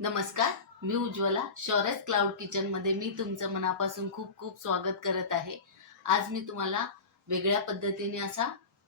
नमस्कार, मी उज्ज्वला शौर्यस क्लाउड किचनमध्ये मी तुमचं मनापासून खूप खूप स्वागत करत आहे. आज मी तुम्हाला वेगळ्या पद्धतीने असा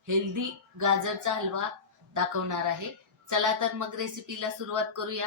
हेल्दी गाजरचा हलवा दाखवणार आहे. चला तर मग रेसिपीला सुरुवात करूया.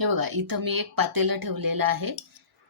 हे बघा, इथं मी एक पातेलं ठेवलेलं आहे.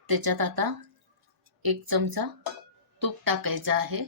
त्याच्यात आता 1 चमचा तूप टाकायचं आहे.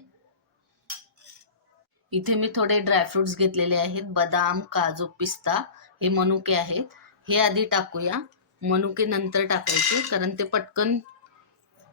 इथे मी थोडे ड्रायफ्रुट्स घेतलेले आहेत. बदाम, काजू, पिस्ता हे मनुके आहेत. हे आधी टाकूया. मनुके नंतर टाकायचे कारण ते पटकन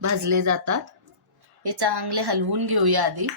भाजले जातात. हे चांगले हलवून घेऊया आधी.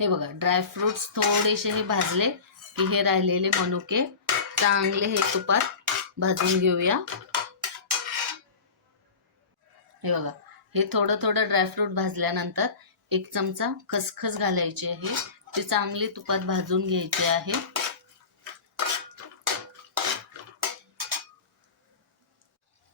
हे बघा, ड्रायफ्रुट्स थोडेसे हे भाजले की हे राहिलेले मनुके चांगले हे तुपात भाजून घेऊया. हे बघा, हे थोडं थोडं ड्रायफ्रूट भाजल्यानंतर 1 चमचा खसखस घालायची आहे. ते चांगली तुपात भाजून घ्यायचे आहे.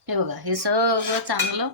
हे बघा, हे सगळं चांगलं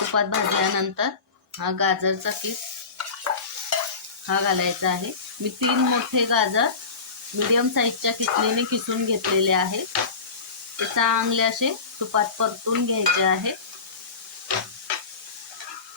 तुपात भाजल्यानंतर हा गाजरचा किस हा घालायचा आहे. मी 3 मोठे गाजर मीडियम साईजच्या किसणीने किसून घेतलेले आहेत. ते चांगले असे तुपात परतून घ्यायचे आहे.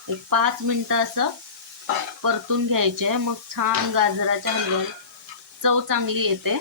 एक 5 मिनिटं असं परतून घ्यायचे आहे. मग छान गाजराच्या हलव्याला चव चांगली येते.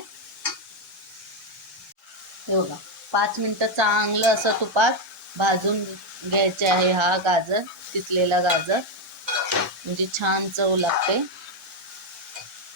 हे बघा, 5 मिनिटं चांगलं असं तुपात भाजून घ्यायचे आहे. हा गाजर, किसलेला गाजर, म्हणजे छान चव लागते.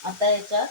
आता याच्यात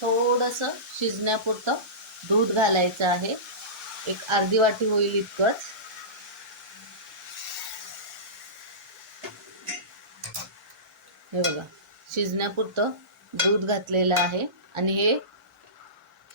थोडंसं शिजण्यापुरतं दूध घालायचं आहे. एक अर्धी वाटी होईल इतकंच. हे बघा, शिजण्यापुरतं दूध घातलेलं आहे आणि हे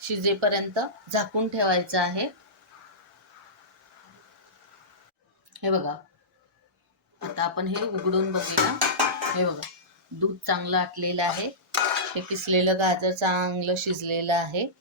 शिजेपर्यंत झाकून ठेवायचं आहे. हे बघा, आता आपण हे उघडून बघूया. हे बघा, दूध चांगलं आटलेलं आहे. हे किसलेलं गाजर चांगलं शिजलेलं आहे.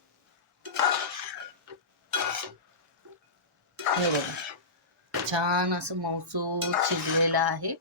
हे बघा, छान असं मऊसूत शिजलेलं आहे.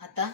आता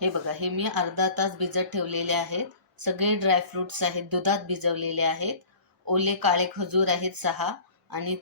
हे बघा, हे मी अर्धा तास भिजत ठेवलेले आहेत. सगळे ड्रायफ्रुट्स आहेत दुधात भिजवलेले आहेत. ओले काळे खजूर आहेत 6 आणि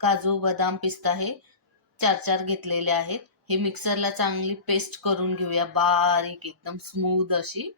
काजू, बदाम, पिस्ता हे 4 घेतलेले आहेत. हे मिक्सरला चांगली पेस्ट करून घेऊया, बारीक एकदम स्मूथ अशी.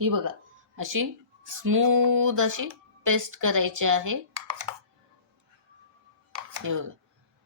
ही बघा, अशी स्मूथ अशी पेस्ट करायची आहे. हे बघा,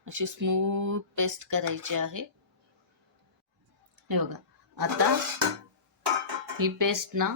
अशी स्मूथ पेस्ट करायची आहे. हे बघा, आता ही पेस्ट ना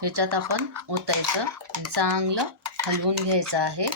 ह्याच्यात आपण ओतायचं आणि चांगलं हलवून घ्यायचं आहे.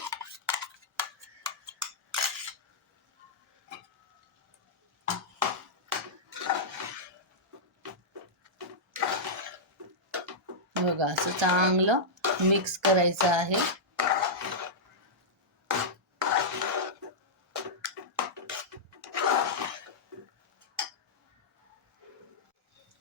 बघा, असं चांगलं मिक्स करायचं आहे.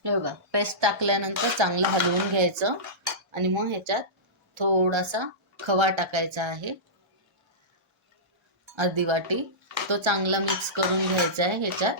हे बघा, पेस्ट टाकल्यानंतर चांगलं हलवून घ्यायचं आणि मग ह्याच्यात थोडासा खवा टाकायचा आहे, अर्धी वाटी. तो चांगला मिक्स करून घ्यायचा आहे ह्याच्यात.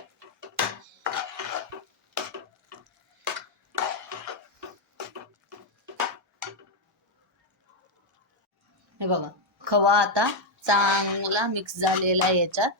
हे बघा, खवा आता चांगला मिक्स झालेला आहे याच्यात.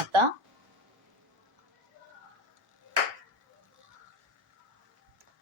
आता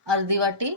अर्धी वाटी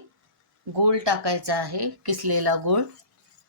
गूळ टाकायचा आहे, किसलेला गूळ,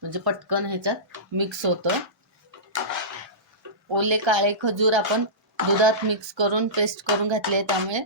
म्हणजे पटकन ह्याच्यात मिक्स होतं. ओले काळे खजूर आपण दुधात मिक्स करून पेस्ट करून घातले, त्यामुळे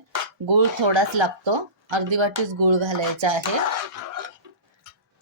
गूळ थोडाच लागतो. अर्धी वाटीच गूळ घालायचा आहे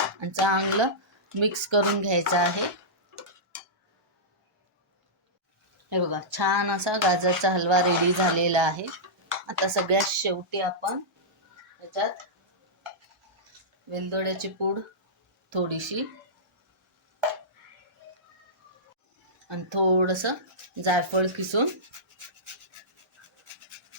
आणि चांगलं मिक्स करून घ्यायचं आहे. हे बघा, छान असा गाजरचा हलवा रेडी झालेला आहे. आता सगळ्यात शेवटी आपण याच्यात वेलदोड्याची पूड थोडीशी आणि थोडंसं जायफळ किसून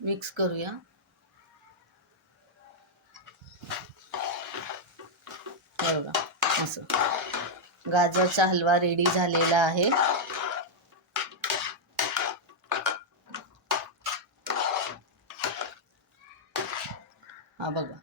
मिक्स करूया. हे बघा, असं गाजरचा हलवा रेडी झालेला आहे. हा बघा.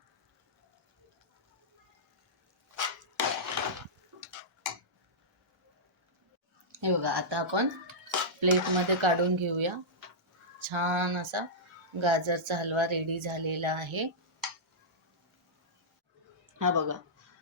हे बघा, आता आपण प्लेटमध्ये काढून घेऊया. छान असा गाजरचा हलवा रेडी झालेला आहे. हा बघा,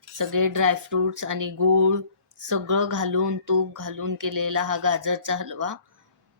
सगळे ड्रायफ्रूट्स आणि गूळ सगळं घालून, तूप घालून केलेला हा गाजरचा हलवा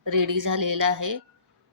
रेडी झालेला आहे.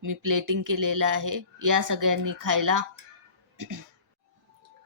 मी प्लेटिंग केलेला आहे. या सगळ्यांनी खायला.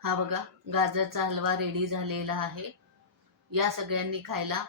हा बघा, गाजरचा हलवा रेडी झालेला आहे. या सगळ्यांनी खायला.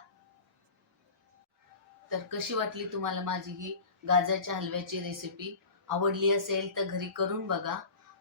तर कशी वाटली तुम्हाला माझी ही गाजरच्या हलव्याची रेसिपी? आवडली असेल तर घरी करून बघा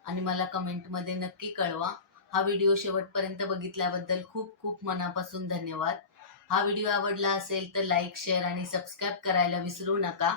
आणि मला कमेंटमध्ये नक्की कळवा. हा व्हिडिओ शेवटपर्यंत बघितल्याबद्दल खूप खूप मनापासून धन्यवाद. हा व्हिडिओ आवडला असेल तर लाईक, शेअर आणि सबस्क्राईब करायला विसरू नका.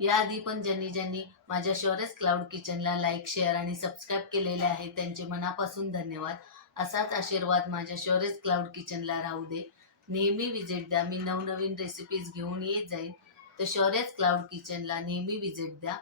याआधी पण ज्यांनी माझ्या शौर्यस क्लाउड किचनला लाईक, शेअर आणि सबस्क्राईब केलेले आहे त्यांचे मनापासून धन्यवाद. असाच आशीर्वाद माझ्या शौर्यस क्लाउड किचनला राहू दे. नेहमी विजिट द्या. मी नवनवीन रेसिपीज घेऊन येत जाईन. तर शौर्यस क्लाउड किचनला नेहमी विजिट द्या.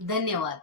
धन्यवाद.